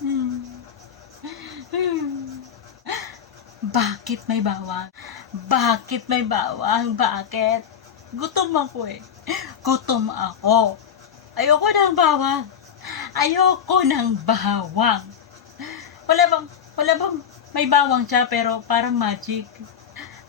Hmm. Bakit may bawang? Bakit may bawang? Bakit? Gutom ako eh. Gutom ako. Ayoko ng bawang. Ayoko ng bawang. Wala bang may bawang siya pero parang magic.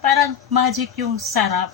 Parang magic yung sarap.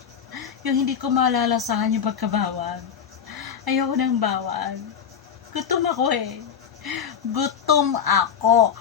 Yung hindi ko malalasahan yung pagkabawang. Ayoko ng bawang. Gutom ako eh. Gutom ako.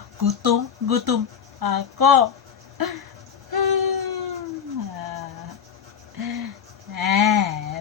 Gutom ako.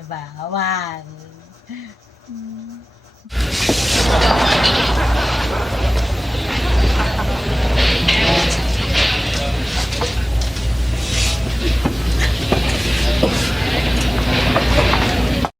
Bawang.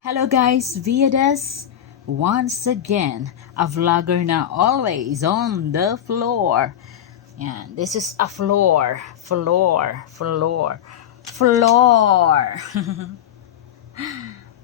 Hello guys, Viadas. Once again, a vlogger na always on the floor. Yan, this is a floor.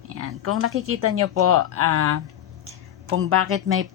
Yan, kung nakikita nyo po, kung bakit may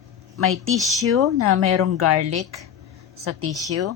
tissue na mayroong garlic sa tissue,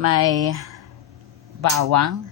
may bawang.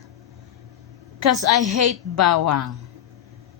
Cause I hate bawang.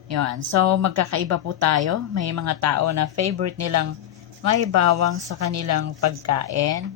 Yun. So, magkakaiba po tayo. May mga tao na favorite nilang may bawang sa kanilang pagkain.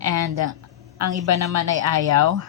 And, ang iba naman ay ayaw.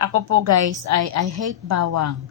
Ako po guys, I hate bawang.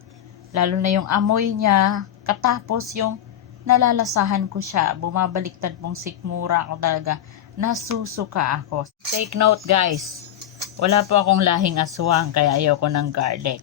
Lalo na yung amoy niya. Katapos yung nalalasahan ko siya. Bumabaliktad pong sikmura ako talaga. Nasusuka ako. Take note guys. Wala po akong lahing aswang kaya ayoko ng garlic.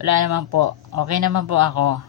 Wala naman po. Okay naman po ako.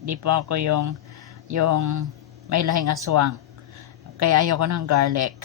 Di po ako yung may lahing aswang. Kaya ayoko ng garlic.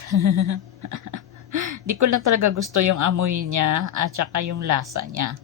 Di ko lang talaga gusto yung amoy niya at saka yung lasa niya.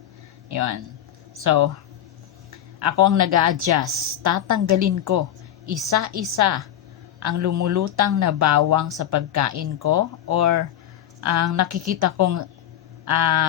Yun. So, ako ang nag-a-adjust. Tatanggalin ko isa-isa ang lumulutang na bawang sa pagkain ko or ang nakikita kong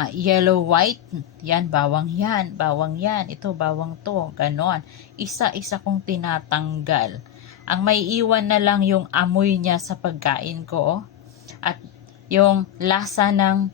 yellow white, yan, bawang yan, ito, bawang to, ganon. Isa-isa kong tinatanggal. Ang may iwan na lang yung amoy niya sa pagkain ko, at yung lasa ng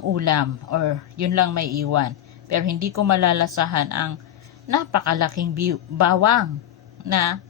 ulam, or yun lang may iwan. Pero hindi ko malalasahan ang napakalaking bawang na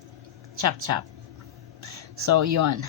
chop-chop. So, yun.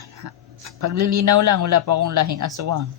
Paglilinaw lang, wala pa akong lahing aswang.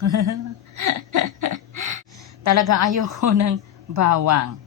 Talagang ayoko ng bawang.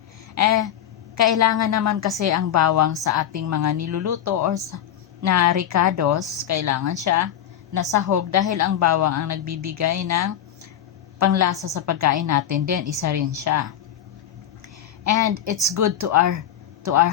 Kailangan naman kasi ang bawang sa ating mga niluluto or na ricados, kailangan siya nasahog dahil ang bawang ang nagbibigay ng panglasa sa pagkain natin din. Isa rin siya. And it's good to our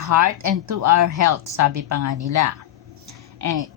heart and to our health, sabi pa nga nila.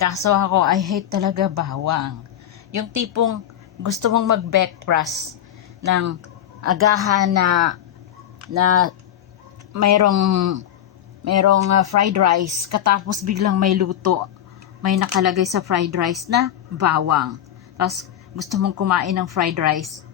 Kaso ako, I hate talaga bawang. Yung tipong gusto mong mag-breakfast ng agahan na mayroong fried rice, katapos biglang may luto, may nakalagay sa fried rice na bawang. Tapos gusto mong kumain ng fried rice.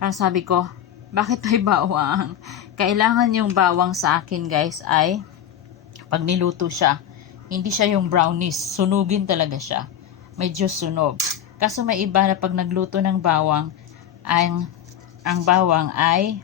Parang sabi ko, bakit may bawang? Kailangan yung bawang sa akin guys ay pag niluto siya, hindi siya yung brownies, sunugin talaga siya. Medyo sunog. Kaso may iba na pag nagluto ng bawang, ang bawang ay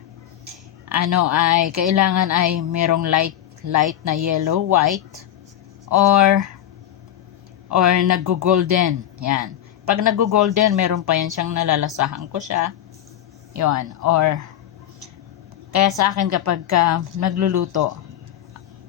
kailangan ay merong light na yellow, white, or nag-golden. Yan. Pag nag-golden, meron pa yan siyang nalalasahan ko siya. Yan. Or kaya sa akin kapag nagluluto,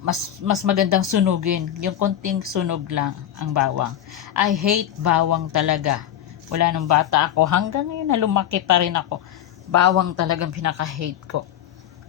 mas magandang sunugin. Yung konting sunog lang ang bawang. I hate bawang talaga. Wala nung bata ako. Hanggang ngayon na lumaki pa rin ako. Bawang talagang pinaka-hate ko.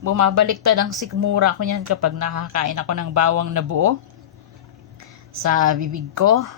Bumabaliktad ang sikmura ko niyan kapag nakakain ako ng bawang na buo sa bibig ko.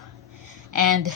And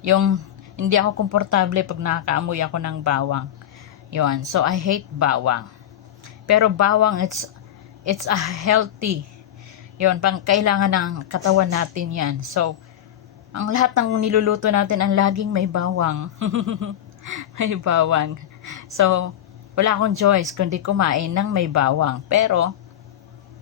yung hindi ako komportable pag nakakaamoy ako ng bawang. Yun. So I hate bawang. Pero bawang, it's a healthy. Yun, kailangan ng katawan natin yan. So, ang lahat ng niluluto natin, ang laging may bawang. May bawang. So, wala akong choice kundi kumain ng may bawang. Pero,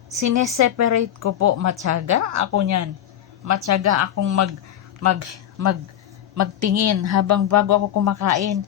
sineseparate ko po, matyaga ako niyan. Matyaga akong magtingin habang bago ako kumakain.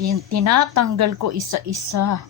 Tinatanggal ko isa-isa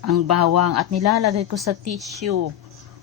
ang bawang at nilalagay ko sa tissue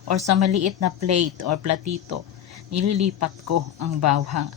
or sa maliit na plate or platito. Nililipat ko ang bawang.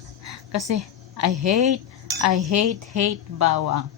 Kasi I hate bawang.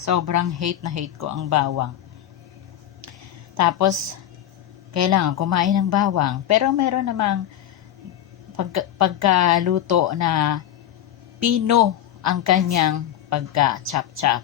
Sobrang hate na hate ko ang bawang. Tapos, kailangan kumain ng bawang. Pero meron namang pagkaluto na pino ang kanyang pagka-chop-chop.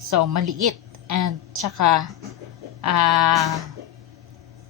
So, maliit. And, tsaka,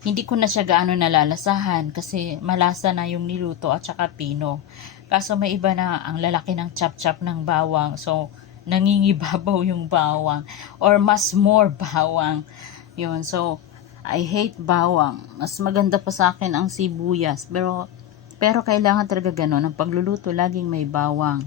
hindi ko na siya gaano nalalasahan kasi malasa na yung niluto at tsaka pino. Kaso may iba na ang lalaki ng chop-chop ng bawang. So, nangingibabaw yung bawang. Or mas more bawang. Yun. So, I hate bawang. Mas maganda pa sa akin ang sibuyas. Pero kailangan talaga gano'n. Ang pagluluto, laging may bawang.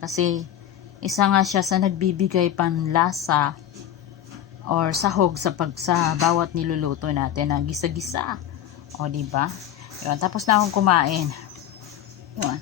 Kasi, isa nga siya sa nagbibigay panlasa or sahog sa bawat niluluto natin na gisa-gisa. O, diba? Yun. Tapos na akong kumain. Yun.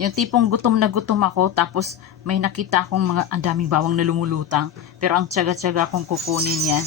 Yung tipong gutom na gutom ako, tapos may nakita akong ang daming bawang na lumulutang. Pero ang tiyaga-tiyaga akong kukunin yan.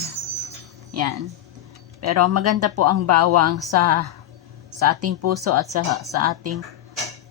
Yan. Pero maganda po ang bawang sa ating puso at sa ating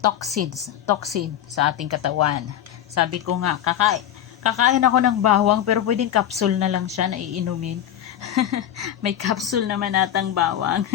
toxin sa ating katawan. Sabi ko nga, kakain ako ng bawang pero pwedeng capsule na lang siya na iinumin. May capsule naman natang bawang.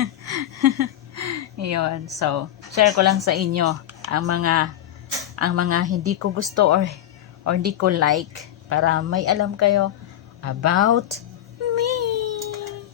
Yun. So, share ko lang sa inyo ang mga hindi ko gusto or hindi ko like para may alam kayo about me.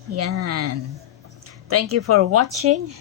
Yan. Thank you for watching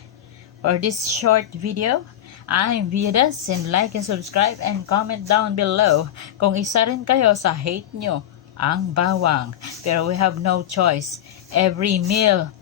for this short video. I'm Vidas, and like and subscribe and comment down below kung isa rin kayo sa hate nyo ang bawang. Pero we have no choice. Every meal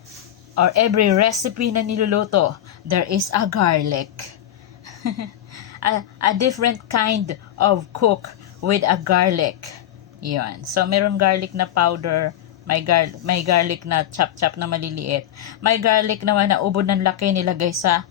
or every recipe na niluluto, there is a garlic. a different kind of cook with a garlic. Yun. So, meron garlic na powder, may garlic na chop-chop na maliliit. May garlic naman na ubod ng laki nilagay sa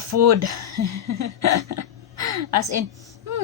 food. As in,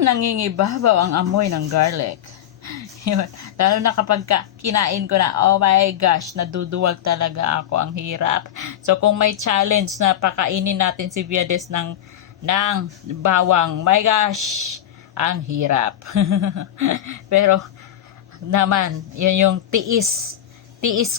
nangingibabaw ang amoy ng garlic. Yun. Lalo na kapag kinain ko na, oh my gosh, naduduwag talaga ako. Ang hirap. So, kung may challenge na pakainin natin si Viades ng bawang, my gosh, ang hirap. Pero, naman, yun yung tiis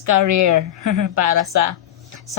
career para sa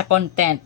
content.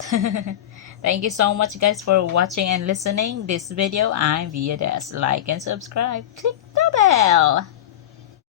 Thank you so much guys for watching and listening this video. I'm Viades. Like and subscribe. Click the bell.